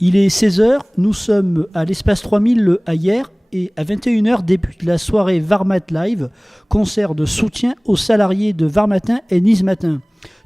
Il est 16 heures, nous sommes à l'espace 3000 à Hyères et à 21 heures débute la soirée Varmat Live, concert de soutien aux salariés de Varmatin et Nice Matin.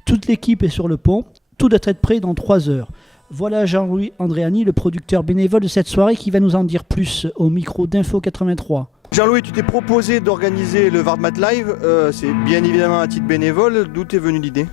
Toute l'équipe est sur le pont, tout doit être prêt dans 3 heures. Voilà Jean-Louis Andréani, le producteur bénévole de cette soirée, qui va nous en dire plus au micro d'Info 83. Jean-Louis, tu t'es proposé d'organiser le Varmat Live, c'est bien évidemment à titre bénévole. D'où t'es venue l'idée ?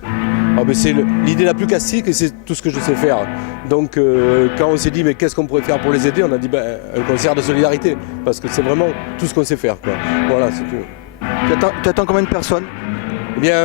C'est l'idée la plus classique et c'est tout ce que je sais faire. Donc quand on s'est dit mais qu'est-ce qu'on pourrait faire pour les aider, on a dit un concert de solidarité parce que c'est vraiment tout ce qu'on sait faire, quoi. Voilà, c'est tout. Tu attends combien de personnes ? Eh bien,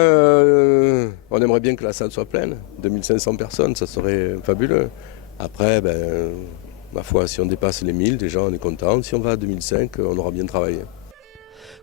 on aimerait bien que la salle soit pleine, 2500 personnes, ça serait fabuleux. Après, ma foi, si on dépasse les 1000, déjà on est content. Si on va à 2005, on aura bien travaillé.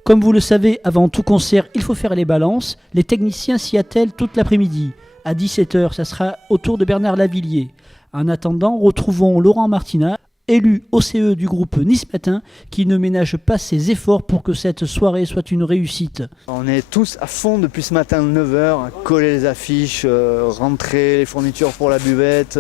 Comme vous le savez, avant tout concert, il faut faire les balances. Les techniciens s'y attellent toute l'après-midi. À 17h, ça sera au tour de Bernard Lavillier. En attendant, retrouvons Laurent Martinat, élu OCE du groupe Nice Matin, qui ne ménage pas ses efforts pour que cette soirée soit une réussite. On est tous à fond depuis ce matin de 9h, coller les affiches, rentrer les fournitures pour la buvette,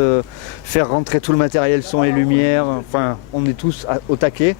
faire rentrer tout le matériel son et lumière. Enfin, on est tous au taquet.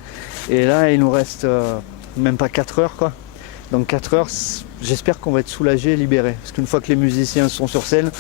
Et là, il nous reste même pas 4 heures, quoi. Donc 4 heures, j'espère qu'on va être soulagé et libéré. Parce qu'une fois que les musiciens sont sur scène,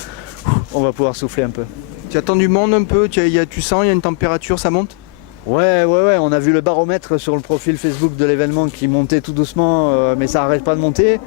on va pouvoir souffler un peu. Tu attends du monde un peu, tu sens, il y a une température, ça monte ? Ouais, on a vu le baromètre sur le profil Facebook de l'événement qui montait tout doucement, mais ça n'arrête pas de monter.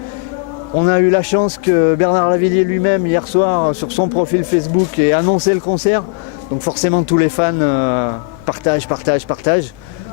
On a eu la chance que Bernard Lavillier lui-même, hier soir, sur son profil Facebook, ait annoncé le concert. Donc forcément, tous les fans partagent.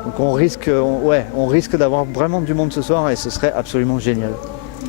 Donc on risque d'avoir vraiment du monde ce soir et ce serait absolument génial.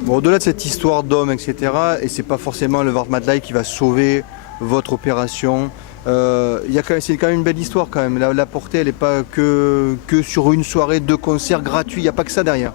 Bon, au-delà de cette histoire d'hommes, etc., et c'est pas forcément le Varmat Live qui va sauver votre opération, c'est quand même une belle histoire quand même. La portée, elle n'est pas que sur une soirée de concert gratuit, il n'y a pas que ça derrière.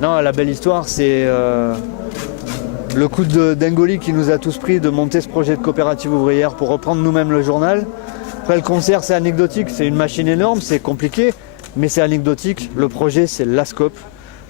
Non, la belle histoire, c'est le coup de d'Ingoli qui nous a tous pris de monter ce projet de coopérative ouvrière pour reprendre nous-mêmes le journal. Après, le concert, c'est anecdotique, c'est une machine énorme, c'est compliqué, mais c'est anecdotique. Le projet, c'est l'ASCOP,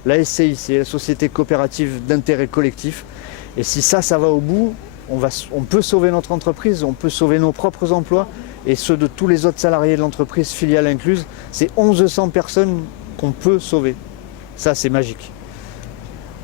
la SCI, c'est la Société coopérative d'intérêt collectif. Et si ça va au bout, on peut sauver notre entreprise, on peut sauver nos propres emplois et ceux de tous les autres salariés de l'entreprise, filiale incluse. C'est 1100 personnes qu'on peut sauver. Ça, c'est magique.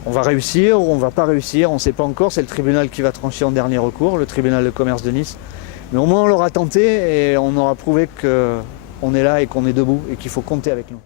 On va réussir ou on ne va pas réussir, on ne sait pas encore. C'est le tribunal qui va trancher en dernier recours, le tribunal de commerce de Nice. Mais au moins, on l'aura tenté et on aura prouvé qu'on est là et qu'on est debout et qu'il faut compter avec nous.